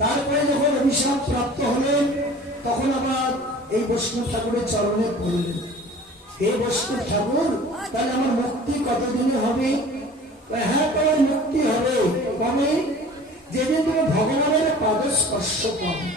তারপরে যখন অভিশাপ প্রাপ্ত হলেন তখন আবার এই বৈষ্ণব ঠাকুরের চরণে পড়লেন, হে বৈষ্ণব ঠাকুর, তাহলে আমার মুক্তি কতদিনে হবে? হ্যাঁ, তোমার মুক্তি হবে কবে? যেদিন তুমি ভগবানের পাদ স্পর্শ পাবে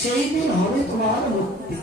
সেই দিন হবে তোমার মুক্তি।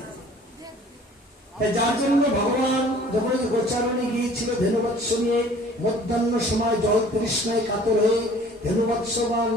যার জন্য ভগবান যখন গোচারণে গিয়েছিল ধেনুবৎস নিয়ে, মধ্যাহ্ন সময় জল তৃষ্ণায় কাতর হয়ে ধেনুবৎসবান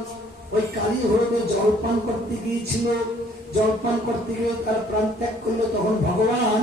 ওই কালী হরদে জলপান করতে গিয়েছিল। জলপান করতে গিয়ে তারা প্রাণ ত্যাগ করলো, তখন ভগবান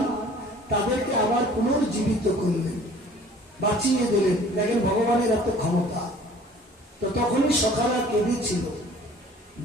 তাদেরকে আবার পুনর্জীবিত করলেন, বাঁচিয়ে দিলেন। দেখেন ভগবানের এত ক্ষমতা। তো তখনই সখারা কেঁদেছিল,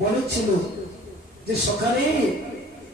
বলেছিল যে সখারে,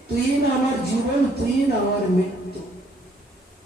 তুই না আমার জীবন, তুই না আমার মৃত্যু।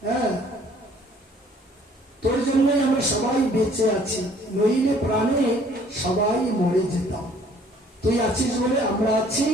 হ্যাঁ, তোর জন্যই আমরা সবাই বেঁচে আছি, নইলে প্রাণে সবাই মরে যেতাম। তুই আছিস বলে আমরা আছি,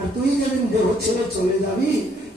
আর তুই যেদিন দেহ ছেড়ে চলে যাবি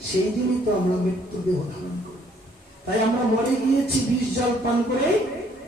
সেই দিনই তো আমরা মৃত্যু দেহ ধারণ করি। তাই আমরা মরে গিয়েছি বিষ জল পান করে,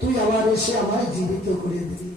তুই আবার এসে আমায় জীবিত করে দিবি।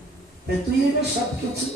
তাই তুই এবার সবকিছু,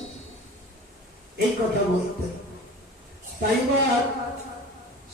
এই কথা বলতে। তাই এবার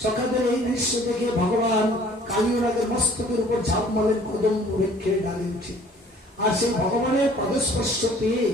সখাদের এই দৃশ্য দেখে ভগবান কালীরাগের মস্তকের উপর ঝাঁপ মারেন কদম্ব বৃক্ষের ডালে উঠে। আর সেই ভগবানের পদস্পর্শ পেয়ে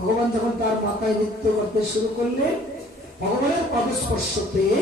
ভগবান যখন তার মাথায় নৃত্য করতে শুরু করলেন, ভগবানের পদস্পর্শ পেয়ে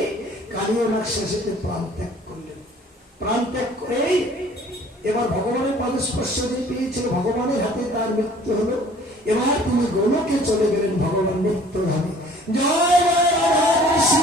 কালীরাগ শেষেতে প্রাণ ত্যাগ করলেন। প্রাণ ত্যাগ করে এবার ভগবানের পদস্পর্শ যে পেয়েছিল, ভগবানের হাতে তার মৃত্যু হলো। এবার তিনি গোলকে চলে গেলেন ভগবান নিত্যধামে। জয় রাধা কৃষ্ণ।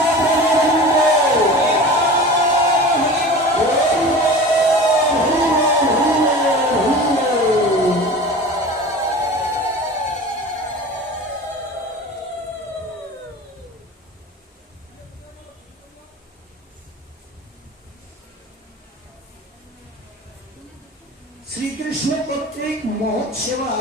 শ্রীকৃষ্ণ কর্তৃক মহৎ সেবা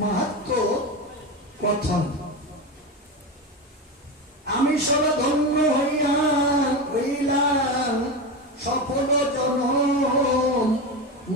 মাহাত্ম কথন। আমি সদা ধন্য হইলাম সফল জনম,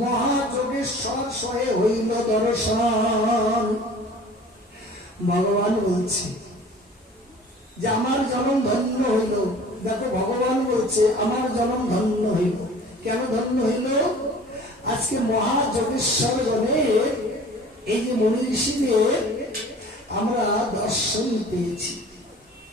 মহাযোগেশ্বর সয়ে হইল দর্শন। ভগবান বলছে যে আমার জনম ধন্য হইল। দেখো ভগবান বলছে আমার জনম ধন্য হইল। কেন ধন্য হইল? আজকে মহাযোগেশ্বর গণের এই যে মুনি ঋষিদের আমরা দর্শন পেয়েছি।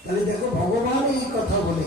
তাহলে দেখো ভগবান এই কথা বলে,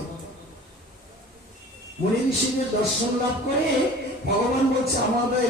মুনি ঋষিদের দর্শন লাভ করে ভগবান বলছে আমাদের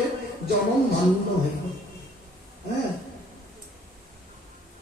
জনম ধন্য হইল। হ্যাঁ,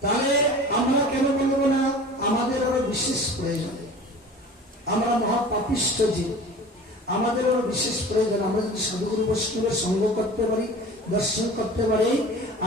তাহলে আমরা কেন বলবো না? আমাদের আরো বিশেষ প্রয়োজন। আমরা মহাপাপিষ্ঠ জীব, আমাদের আরো বিশেষ প্রয়োজন। আমরা যদি সাধুগুরু বৈষ্ণবের সঙ্গ করতে পারি, দর্শন করতে পারি,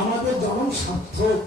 আমাদের জনম সার্থক।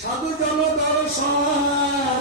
সাধু জন দর্শন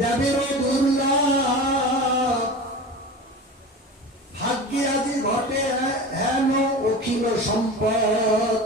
দেবের দুর্লভ, ভাগ্যে আজি ঘটে হেন অখিল সম্পদ।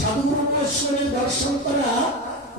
সাধুগুরু বৈষ্ণবের দর্শন করা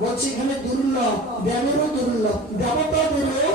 বলছে এখানে দুর্লভ, দেবেরও দুর্লভ, দেবতাদেরও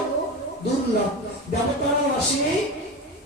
দুর্লভ। দেবতারাও আসে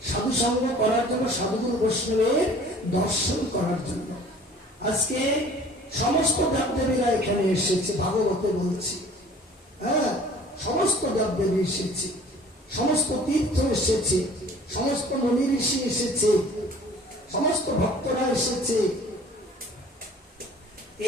সাধু সঙ্গ করার জন্য, সাধুগুরু বৈষ্ণবের দর্শন করার জন্য। আজকে সমস্ত দেবদেবীরা এখানে এসেছে, ভাগবতে বলছি। হ্যাঁ, সমস্ত দেবদেবী এসেছে, সমস্ত তীর্থ এসেছে, সমস্ত মুনি ঋষি এসেছে, সমস্ত ভক্তরা এসেছে।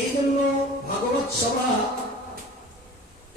এই জন্য ভাগবত সভা,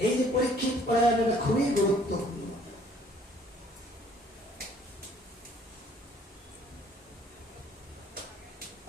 এই যে পরীক্ষিত প্রয়াণ, এটা খুবই গুরুত্বপূর্ণ।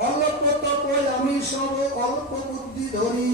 অল্প তপয় আমি সব অল্প বুদ্ধি ধরি,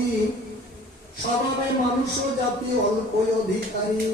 স্বভাবে মানুষ জাতি অল্প অধিকারী।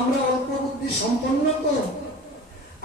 আমরা অল্প বুদ্ধি সম্পন্ন তো,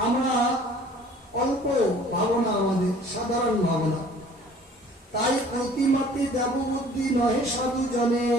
আমরা অল্প ভাবনা, আমাদের সাধারণ ভাবনা। তাই প্রতিমাতি দেব বুদ্ধি নহে সাধু জনে,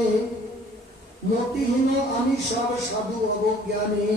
মতিহীন আমি সব সাধু অবজ্ঞানী।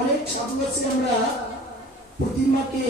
অনেক সাধু আছে, আমরা প্রতিমাকে,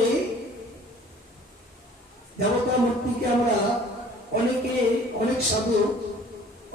দেবতা মূর্তিকে আমরা অনেকে, অনেক সাধু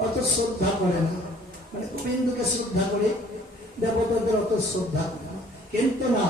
অত শ্রদ্ধা করে না। মানে গোবিন্দকে শ্রদ্ধা করে, দেবতাদের অত শ্রদ্ধা করে না। কিন্তু না,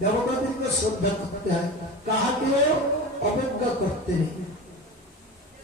দেবতাদেরকে শ্রদ্ধা করতে হয়, কাহাকেও অবজ্ঞা করতে নেই।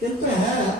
কিন্তু হ্যাঁ,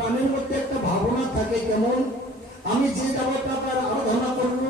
প্রাণের মধ্যে একটা ভাবনা থাকে, কেমন আমি যে দেবতাটার আরাধনা করব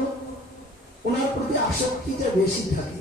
ওনার প্রতি আসক্তিটা বেশি থাকে।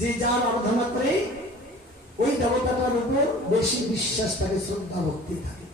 যে যার আরাধনা করে ওই দেবতাটার উপর বেশি বিশ্বাস থাকে, শ্রদ্ধা ভক্তি থাকে।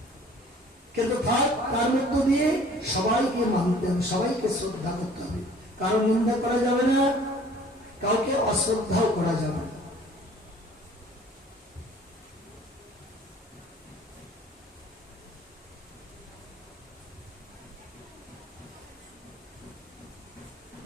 কিন্তু তার মধ্য দিয়ে সবাইকে মানতে হবে, সবাইকে শ্রদ্ধা করতে হবে। কারো নিন্দা করা যাবে না, কাউকে অশ্রদ্ধাও করা যাবে না।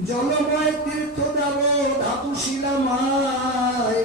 জলময় তীর্থ দেব ধাতু শিলাময়,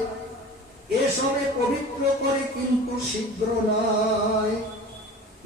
এসবে পবিত্র করে কিন্তু শীঘ্র নয়।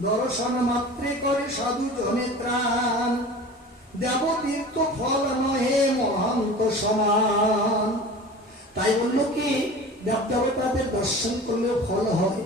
দর্শন মাত্রে করে সাধু জনে ত্রাণ, দেব তীর্থ ফল নহে মহান্ত সমান। তাই বলল কি, দেবদেবতাদের দর্শন করলেও ফল হয়,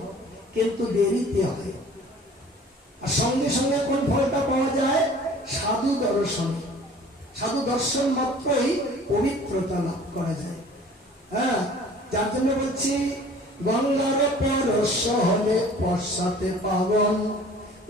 কিন্তু দেরিতে হয়। আর সঙ্গে সঙ্গে কোন ফলটা পাওয়া যায়? সাধু দর্শনে। সাধু দর্শন মাত্রই পবিত্রতা লাভ করা যায়। হ্যাঁ, যার জন্য বলছি গঙ্গার পরশ হলে পশ্চাতে পাবন,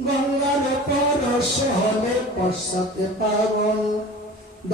গঙ্গার পরশ হলে পশ্চাতে পাবন,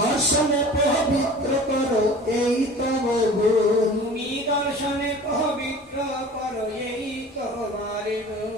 দর্শনে পবিত্র করো এই তব গুণ। তুমি দর্শনে পবিত্র করো এই তোমার গুণ।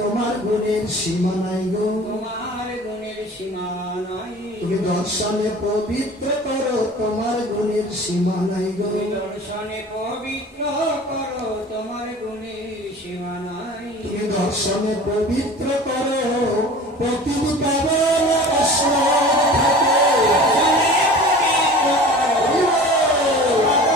তোমার গুণের সীমা নাই গো, তোমার গুণের সীমা নাই। তুমি দর্শনে পবিত্র করো, তোমার গুণের সীমা নাই গো। তুমি দর্শনে পবিত্র করো, তোমার গুণের সীমা নাই। তুমি দর্শনে পবিত্র করো, প্রতিটি পাবন আশ্রয় থাকে।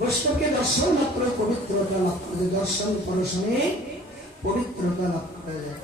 বৈষ্ণবকে দর্শন মাত্র পবিত্রতা লাভ করে, দর্শন পরশনে পবিত্রতা লাভ করা যায়।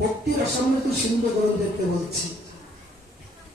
ভক্তি রসামৃত সিন্ধু গ্রন্থে বলছি,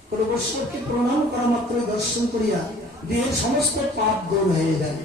কোন বৈষ্ণবকে প্রণাম করা মাত্র দর্শন করিয়া দেহের সমস্ত পাপ দূর হয়ে যায়,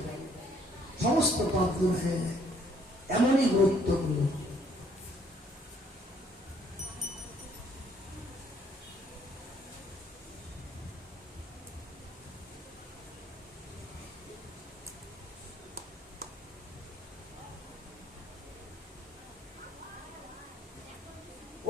সমস্ত পাপ দূর হয়ে যায়। এমনই গুরুত্বপূর্ণ।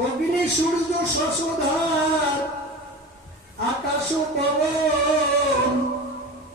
অগ্নি সূর্য শশধার আকাশ পবন,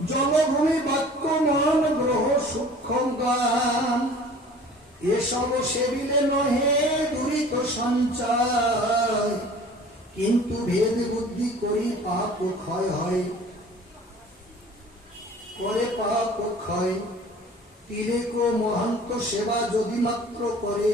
জলভূমি বাক্য মন গ্রহ সূক্ষ্ম গান, এসব সেবিলে নহে দুরিত সঞ্চয়, কিন্তু ভেদ বুদ্ধি করি পাপ ক্ষয় হয়, করে পাপ ক্ষয়। তিলেক মহান্ত সেবা যদি মাত্র করে,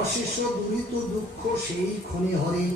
অশেষ দুরিত দুঃখ সেই ক্ষণে হরে।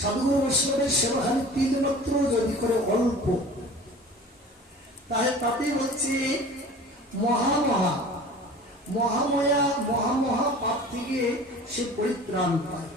সাধুগুরু বৈষ্ণবের সেবাখানি তিল মাত্র যদি করে অল্প, তাহলে তাতেই হচ্ছে মহামহা মহাময়া মহামহা পাপ থেকে সে পরিত্রাণ পায়।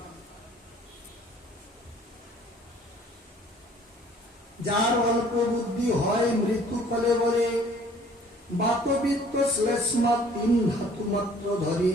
যার অল্প বুদ্ধি হয় মৃত্যুকালে বলে, বাতবিত্ত শ্লেষ্মা তিন ধাতু মাত্র ধরে,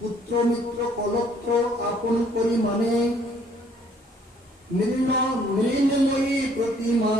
পুত্র মিত্র কলত্র আপন করি মানে, মৃন্ময়ী প্রতিমা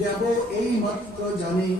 যাব এই মাত্র জানে,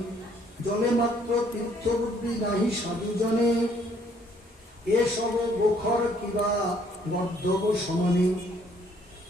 জলে মাত্র তীর্থ বুদ্ধি নাহি সাধু জনে, এসব গোখর কিবা গর্ধব সমানে।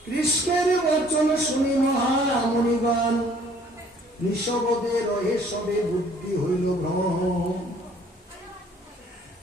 কৃষ্ণের বচন শুনি মহামণিগণ, নিঃশব্দে রহে সবে বুদ্ধি হইল ভ্রম।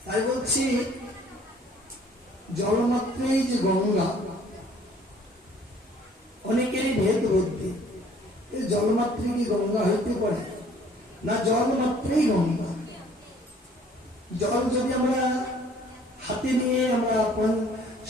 তাই বলছি জলমাত্রেই যে গঙ্গা, অনেকেরই ভেদ বুদ্ধি, জলমাত্রে কি গঙ্গা হইতে পারে না? জলমাত্রেই গঙ্গা। জল যদি আমরা হাতে নিয়ে আমরা আপন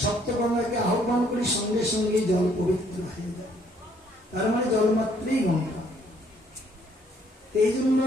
সপ্তগঙ্গাকে আহ্বান করি, সঙ্গে সঙ্গে জল পবিত্র হয়ে যায়। তার মানে জলমাত্রেই গঙ্গা। এই জন্য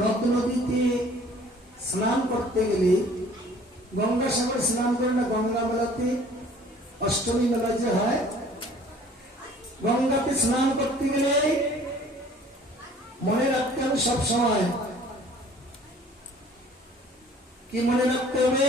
নদ নদীতে স্নান করতে গেলে গঙ্গাসাগর স্নান করে না, গঙ্গা মেলাতে অষ্টমী মেলা যে হয়, গঙ্গাতে স্নান করতে গেলে মনে রাখতে হবে সব সময়, কি মনে রাখতে হবে?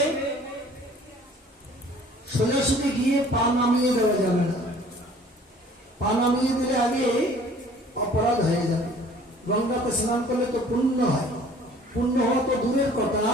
সোজাসুজি গিয়ে পা নামিয়ে দেওয়া যাবে না। পা নামিয়ে দিলে আগে অপরাধ হয়ে যাবে। গঙ্গাতে স্নান করলে তো পুণ্য হয়, পুণ্য হওয়া তো দূরের কথা,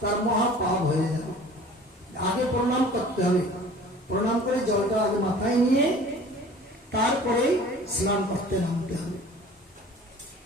তার মহা পাপ হয়ে যাবে। আগে প্রণাম করতে হবে, প্রণাম করে জলটা আগে মাথায় নিয়ে তারপরে স্নান করতে নামতে হবে,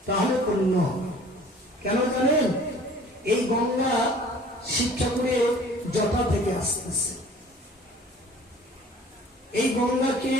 তাহলে পুণ্য হবে। কেন জানেন? এই গঙ্গা শিব ঠাকুরের জটা থেকে আসতেছে। এই গঙ্গাকে,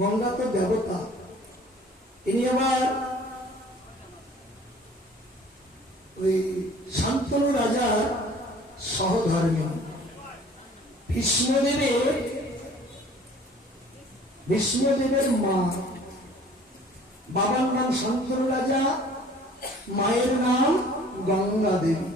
গঙ্গা তো দেবতা, ইনি আবার ওই শান্তনু রাজার সহধর্মী। বিষ্ণুদেবের মা, বাবার নাম শান্তনু রাজা, মায়ের নাম গঙ্গা দেবী।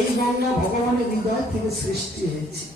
এই গঙ্গা ভগবানের হৃদয় থেকে সৃষ্টি হয়েছে।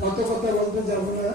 কত কথা বলতে যাবো না।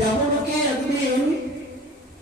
দেবলোকে একদিন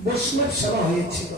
বৈষ্ণব সেবা হয়েছিল,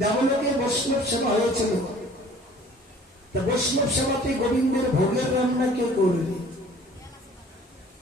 দেবলোকে বৈষ্ণব সেবা হয়েছিল। বৈষ্ণব সেবাতে গোবিন্দের ভোগের রান্না কে করবে?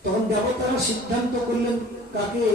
তখন দেবতারা সিদ্ধান্ত করলেন কাকে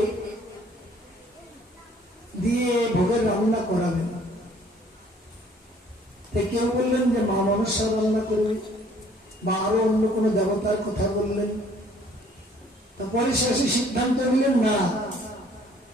দিয়ে ভোগের রান্না করাবেন। কেউ বললেন যে মা মনসা রান্না করবে, বা আরো অন্য কোন দেবতার কথা বললেন। তারপরে শেষে সিদ্ধান্ত নিলেন না,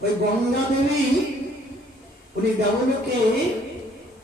ওই গঙ্গা দেবী উনি দেবলোকে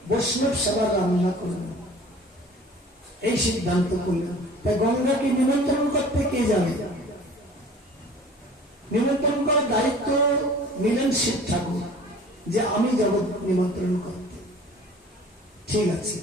বৈষ্ণব সেবা রান্না করলেন, এই সিদ্ধান্ত করলেন। তাই গঙ্গাকে নিমন্ত্রণ করতে কে যাবে? নিমন্ত্রণ করার দায়িত্ব নিলেন শিব ঠাকুর, যে আমি যাব নিমন্ত্রণ করতে। ঠিক আছে,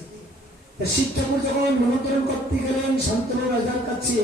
শিব ঠাকুর যখন নিমন্ত্রণ করতে গেলেন শান্তনু রাজার কাছে,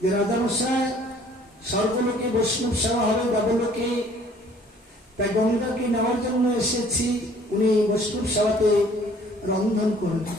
যে রাজামশাই স্বর্গলোকে বৈষ্ণব সেবা হবে দেবলোকে, তাই গঙ্গাকে নেওয়ার জন্য এসেছি, উনি বৈষ্ণব সেবাতে রন্ধন করবেন।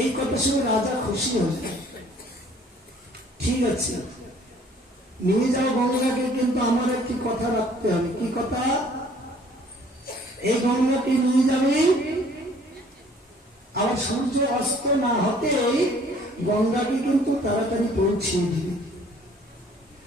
এই কথা শুনে রাজা খুশি হলেন। ঠিক আছে, নিয়ে যাও গঙ্গাকে, কিন্তু আমার একটি কথা রাখতে হবে। কি কথা? এই গঙ্গাকে নিয়ে যাবে, আবার সূর্য অস্ত না হতেই গঙ্গাকে কিন্তু তাড়াতাড়ি পৌঁছিয়ে দিবে।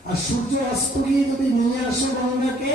আর সূর্য অস্ত গিয়ে যদি নিয়ে আসো গঙ্গাকে,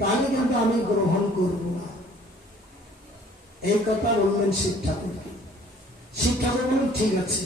তাহলে কিন্তু আমি গ্রহণ করব না। এই কথা বললেন শিব ঠাকুরকে। শিব ঠাকুর বললেন ঠিক আছে।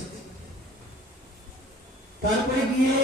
তারপরে গিয়ে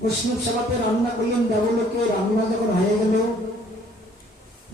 বৈষ্ণব সেবাতে রান্না করলেন দেবলোকে। রান্না যখন হয়ে গেল,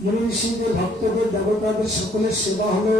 মুনি ঋষিদের, ভক্তদের, দেবতাদের সকলের সেবা হলো,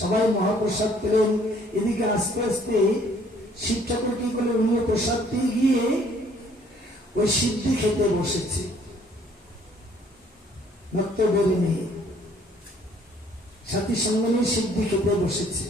সবাই মহাপ্রসাদ পেলেন। এদিকে আস্তে আস্তে শিব ঠাকুর কি করলেন, উনি প্রসাদ দিয়ে গিয়ে ওই সিদ্ধি খেতে বসেছে ভক্তদের নিয়ে, সাথী সঙ্গে নিয়ে সিদ্ধি খেতে বসেছে।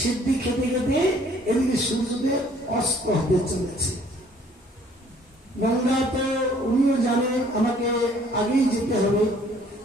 সিদ্ধি খেতে খেতে এদিকে সূর্যদেব অস্ত হতে চলেছে। গঙ্গা তো উনিও জানেন আমাকে আগেই যেতে হবে,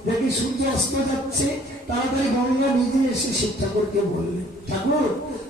দেখি সূর্য অস্ত যাচ্ছে। তাড়াতাড়ি গঙ্গা নিজে এসে শিব ঠাকুরকে বললেন, ঠাকুর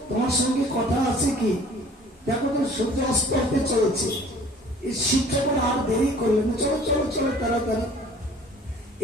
তোমার সঙ্গে কথা আছে কি? দেখো তো সূর্য অস্ত হতে চলেছে। এই শিব ঠাকুর আর দেরি করলেন, চলো চলো চলো তাড়াতাড়ি।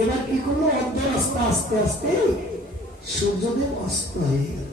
এবার কি করলো, অর্ধ রাস্তা আস্তে আস্তে সূর্যদেব অস্ত হয়ে গেল।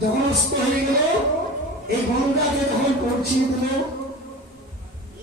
যখন অস্ত হয়ে গেল, এই গঙ্গাকে যখন পৌঁছিয়ে দিল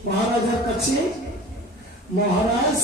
মহারাজার কাছে, মহারাজ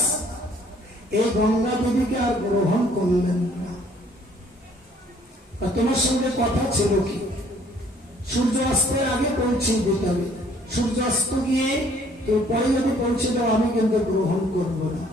এই গঙ্গা দেবীকে আর গ্রহণ করলেন না। তোমার সঙ্গে কথা ছিল কি, সূর্য অস্তের আগে পৌঁছিয়ে দিতে হবে। সূর্য অস্ত গিয়ে তো পরে যদি পৌঁছে দাও, আমি কিন্তু গ্রহণ করব না।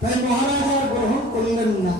তাই মহারাজ আর গ্রহণ করলেন না।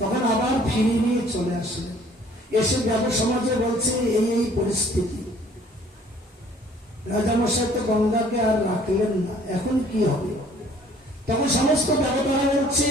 তখন আবার ফিরে নিয়ে চলে আসলেন। এসে দেব সমাজে বলছে এই এই পরিস্থিতি, রাজামশাই তো গঙ্গাকে আর রাখলেন না, এখন কি হবে? তখন সমস্ত দেবতারা বলছে,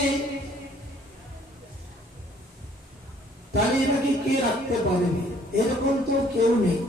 তাহলে এটাকে কে রাখতে পারবে? এরকম তো কেউ নেই,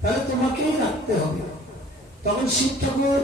তাহলে তোমাকেই রাখতে হবে। তখন শিব ঠাকুর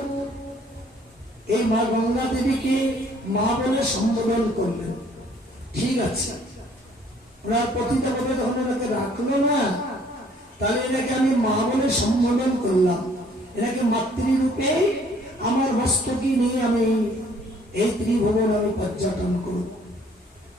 এই মা গঙ্গা দেবীকে মা বলে সম্বোধন করলেন। ঠিক আছে, ওরা পতিতা বলে যখন এটাকে রাখলো না, তাহলে এটাকে আমি মা বলে সম্বোধন করলাম। এটাকে মাতৃরূপে আমার মস্তকে নিয়ে আমি এই ত্রিভুবন আমি পর্যটন করব।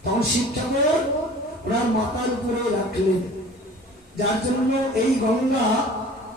তখন শিব ঠাকুর ওনার মাথার উপরে রাখলেন, যার জন্য এই গঙ্গা,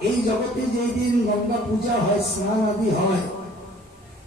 এই জগতে যেই দিন গঙ্গা পূজা হয়, স্নান আদি হয়,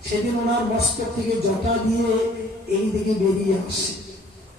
সেদিন ওনার মস্তক থেকে জটা দিয়ে এই দিকে বেরিয়ে আসে।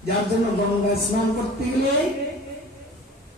যার জন্য গঙ্গা স্নান করতে গেলে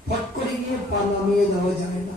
ফট করে গিয়ে পা নামিয়ে দেওয়া যায় না,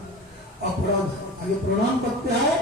অপরাধ। আগে প্রণাম করতে হয়,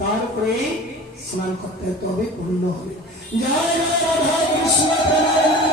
তারপরে স্নান করতে হয়, তবে পূর্ণ হবে। জয় রাধা কৃষ্ণ প্রেমানন্দ।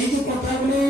এই যে কথাগুলি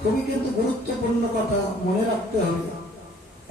খুবই কিন্তু গুরুত্বপূর্ণ কথা, মনে রাখতে হবে।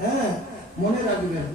হ্যাঁ, মনে রাখবেন।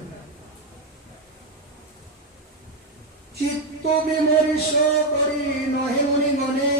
চিত্ত বিমর্ষ করি নহে মনি গণে,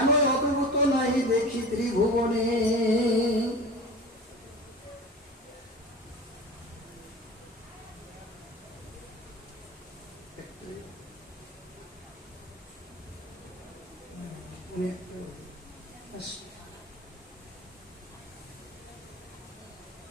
এমন অদ্ভুত নাই দেখি ত্রিভুবনে।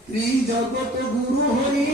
ত্রিজগত গুরু হরি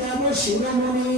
দেব শিরোমণি,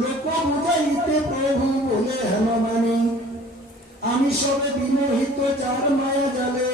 লোক বুঝাইতে প্রভু বলে হেন মানি। আমি সবে বিমোহিত যার মায়া জালে,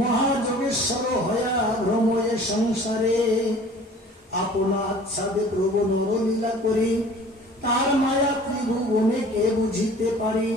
মহাযোগেশ্বর হয়া ভ্রময়ে সংসারে। আপনা আচ্ছাদে প্রভু নরলীলা করি, তার মায়া ত্রিভুবনে কে বুঝিতে পারি।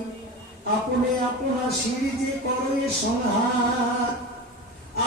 আপনে আপনা শির যে করে সংহার,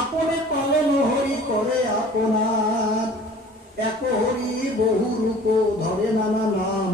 আপনে পালন হরি করে আপনার। এক হরি বহু রূপ ধরে নানা নাম,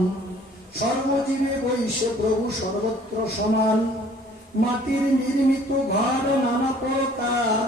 সর্বজীবে বৈশ্য প্রভু সর্বত্র সমান। মাটির নির্মিত ঘর নানা প্রকার,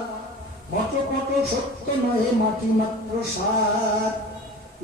ঘটপট সত্য নহে মাটি মাত্র সার।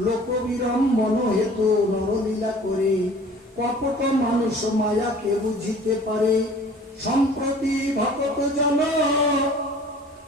লোকবিড়ম্বন হেতু নরলীলা করে, কপট মানুষ মায়াকে বুঝিতে পারে। সম্প্রতি ভকত জন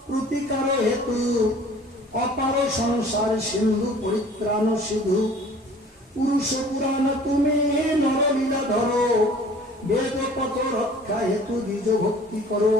প্রতিকার হেতু, অপার সংসার সিন্ধু পরিত্রাণ সিধু। পুরুষ পুরাণ তুমি নরলীলা ধরো, বেদ পথ রক্ষা হেতু দ্বিজ ভক্তি করো।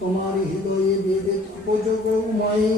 তোমার হৃদয়ে বেদে তপযোগময়,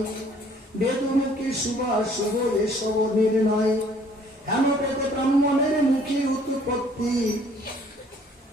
বেদমুখী সুবাস শুভ এসব নির্ণয়। হেন বেদে ব্রাহ্মণের মুখী উৎপত্তি,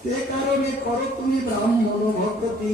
তে কারণে করো তুমি ব্রাহ্মণ ভক্তি।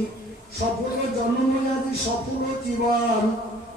সফল জন্ময়াদি সফল জীবন,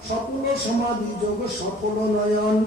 সফল সমাধি যোগ সফল নয়ন।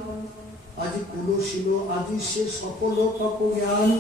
আজি কুলশীল আজি সে সফল তপ জ্ঞান,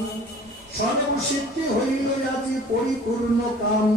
সর্বসিদ্ধি হইল আজি পরিপূর্ণ কাম।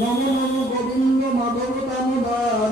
নম নম গোবিন্দ মাধব দামোদর,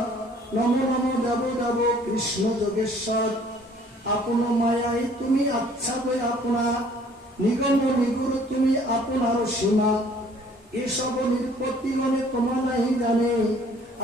নম নম দেব দেব কৃষ্ণ যোগেশ্বর। আপন মায়াই তুমি আচ্ছাদ আপনা, নিগম নিগুর তুমি আপনার সীমা। এসব নির্পত্তি গণে তোমা নাহি জানে,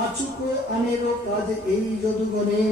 আচুক আনেরও কাজ এই যদুগণে।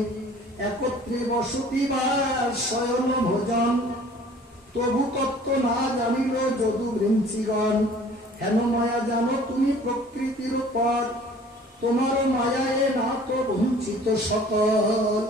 একত্রে বসতি বা শয়ন ভোজন, তবু তত্ত্ব না জানিল যদু বৃঞ্চিগণ। হেন মায়া জানো তুমি প্রকৃতির পথ, তোমার মায়ায় না তো বঞ্চিত সকল।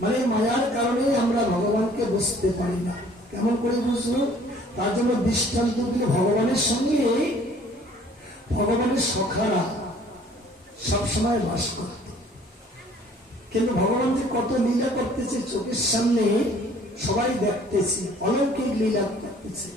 মানে মায়ার কারণে আমরা ভগবানকে বুঝতে পারি না। কেমন করে বুঝলো? তার জন্য দৃষ্টান্ত দিলে, ভগবানের সঙ্গে ভগবানের সখারা সবসময় বাস করত, কিন্তু ভগবান যে কত লীলা করতেছে চোখের সামনে সবাই দেখতেছি, অলৌকিক লীলা করতেছে,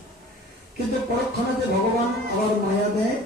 কিন্তু পরক্ষণাতে ভগবান আবার মায়া দেয়,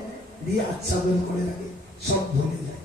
দিয়ে আচ্ছাদন করে রাখে, সব ভুলে যায়।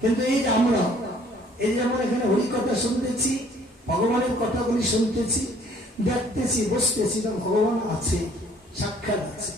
কিন্তু এই যে আমরা, এই যে আমরা এখানে হরি কথা শুনতেছি, ভগবানের কথাগুলি শুনতেছি, দেখতেছি, বসতেছি, তো ভগবান আছে, সাক্ষাৎ আছে।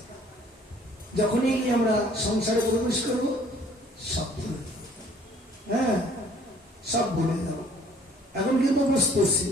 যখনই আমরা সংসারে প্রবেশ করবো সব ভুলে, হ্যাঁ সব ভুলে যাব। এখন কিন্তু বুঝতেছি,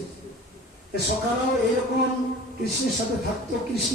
সকালেও এরকম কৃষ্ণের সাথে থাকতো, কৃষ্ণ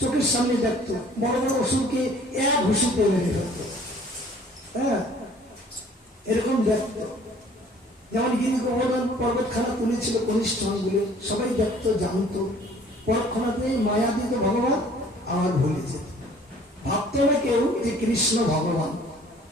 চোখের সামনে দেখতো, বড় বড় অসুরকে এক ঘুষিতে মেরে ফেলতো, হ্যাঁ এরকম দেখতো। যেমন গিরি গোবর্ধন পর্বতখানা তুলেছিল কনিষ্ঠ গুলো, সবাই দেখতো, জানতো, পরক্ষণাতে মায়া দিত ভগবান, আবার ভুলে যেত। ভাবতো না কেউ যে কৃষ্ণ ভগবান,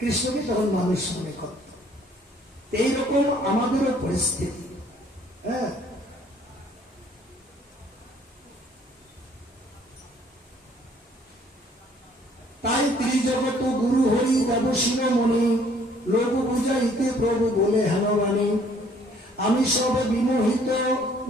কৃষ্ণকে তখন মানুষ মনে করত। এইরকম আমাদেরও পরিস্থিতি, হ্যাঁ। তাই ত্রিজগত জগত গুরু হরি দেবশিব মণি, লোক বুঝাইতে প্রভু বলে হেন বাণী। আমি সব বিমোহিত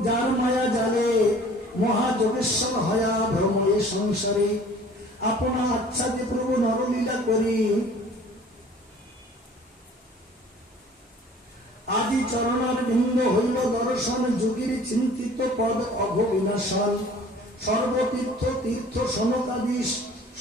যার মায়া জালে, মহাযোগেশ্বর হয়া ভ্রময়ে সংসারে। আপনা আচ্ছাদে প্রভু নরলীলা করি, আদি চরণার বৃন্দ হইল দর্শন। যুগের চিন্তিত পদ অঘ বিনাশন, সর্বতীর্থ তীর্থ সনকাদিশ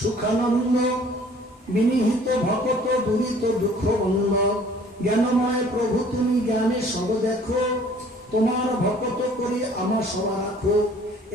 সুখানন্দ। বিনিহিত ভকত দুরিত দুঃখ বন্ধ, জ্ঞানময় প্রভু তুমি জ্ঞানে সব দেখো। তোমার ভকত করি আমার সভা রাখো।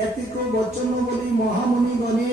এতিক বচন বলি মহামুনিগণে,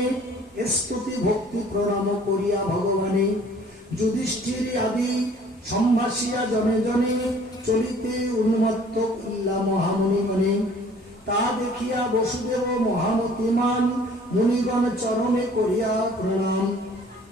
স্তুতি ভক্তি প্রণাম করিয়া ভগবানে। যুধিষ্ঠির আদি সম্ভাষিয়া জনে জনে, চলিতে উন্মত্ত ইল্লা মহামুনিগণে। তা দেখিয়া বসুদেব মহামতিমান, মুনিগণ চরণে করিয়া প্রণাম।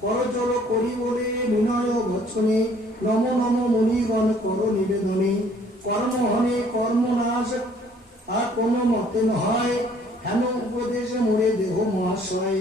করজোর করি বলে বিনয় বচনে, নম নম মুনিগণ কর নিবেদনে। কর্ম হনে কর্মনাশ আর কোন মতে নয়, হেন উপদেশ মোরে দেহ মহাশয়।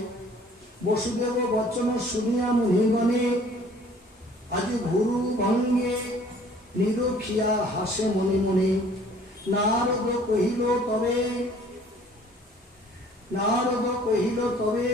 বসুদেব বচন শুনিয়া মুনিগণে, আজ গুরু ভঙ্গে নিরখিয়া হাসে মনে মনে। নারদ কহিল তবে, নারদ কহিল তবে,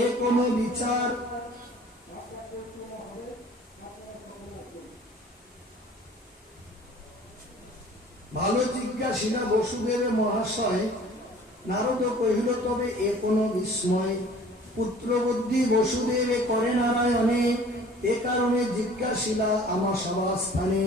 এ কোন বিচার। ভালো জিজ্ঞাসিলা বসুদেব মহাশয়। নারদ কহিল তবে এ কোন বিস্ময়। পুত্রবুদ্ধি বসুদেব করে নারায়ণে, এ কারণে জিজ্ঞাসিলা আমার সভাস্থানে।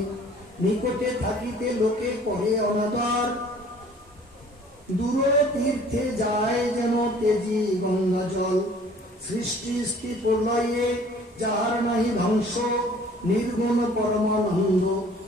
নিকটে থাকিতে লোকে করে অনাদর, দূর তীর্থে যায় যেন তেজি গঙ্গা জল। সৃষ্টি স্থিতি প্রলয়ে যাহার নাহি ধ্বংস, নির্গুণ পরমানন্দ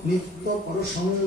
নিত্য পরসঙ্গ।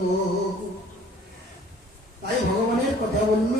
তাই ভগবানের কথা বলল,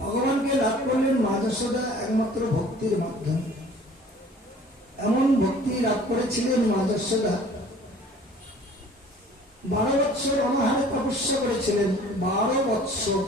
ভগবানকে লাভ করলেন মা যশোদা একমাত্র ভক্তির মাধ্যমে। এমন ভক্তি লাভ করেছিলেন মা যশোদা, 12 বৎসর অনাহারে তপস্যা করেছিলেন। 12 বৎসর,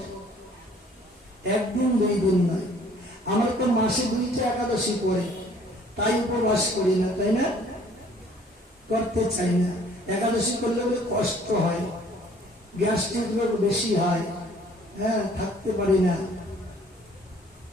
একদিন 2 দিন নয়। আমার তো মাসে 2টা একাদশী পড়ে, তাই উপবাস করি না, তাই না? করতে চাই না। একাদশী করলে কষ্ট হয়, গ্যাস্ট্রিক রোগ বেশি হয়, হ্যাঁ, থাকতে পারি না।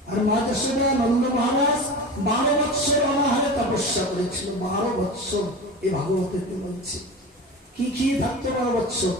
আর মা যশোদা নন্দ মহারাজ 12 বৎসর অনাহারে তপস্যা করেছিল। 12 বৎসর, এই ভাগবতে বলছে। কি খেয়ে থাকতো 12 বৎসর?